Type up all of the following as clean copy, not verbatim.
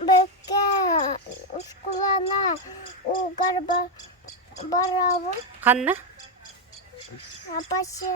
Bekle. Uskulana. O garba. Baravur. Hanna? Апаси.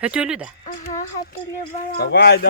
Hötölü de. Ага, hatırlıyor bana. Давай.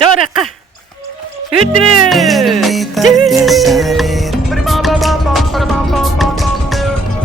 Doraka. Hüdrü.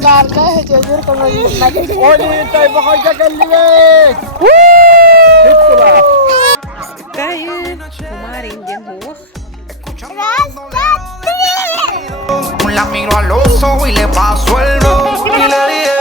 Garga hediyor como Oli, tayo ba kayo gagaling? Kayın. Kumaringin huwak. La miro al oso y le paso el ron y le dije,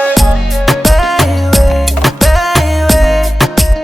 baby, baby,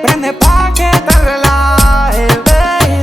prende pa' que te relajes, baby,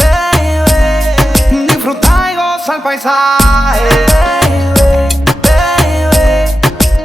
baby, disfruta y goza el paisaje, baby, baby,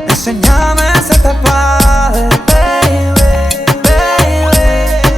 enséñame ese tatuaje, baby, baby,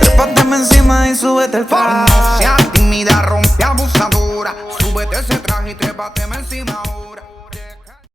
trépateme encima y súbete el traje. No seas tímida, rompe abusadora, súbete ese traje y trépateme encima ahora.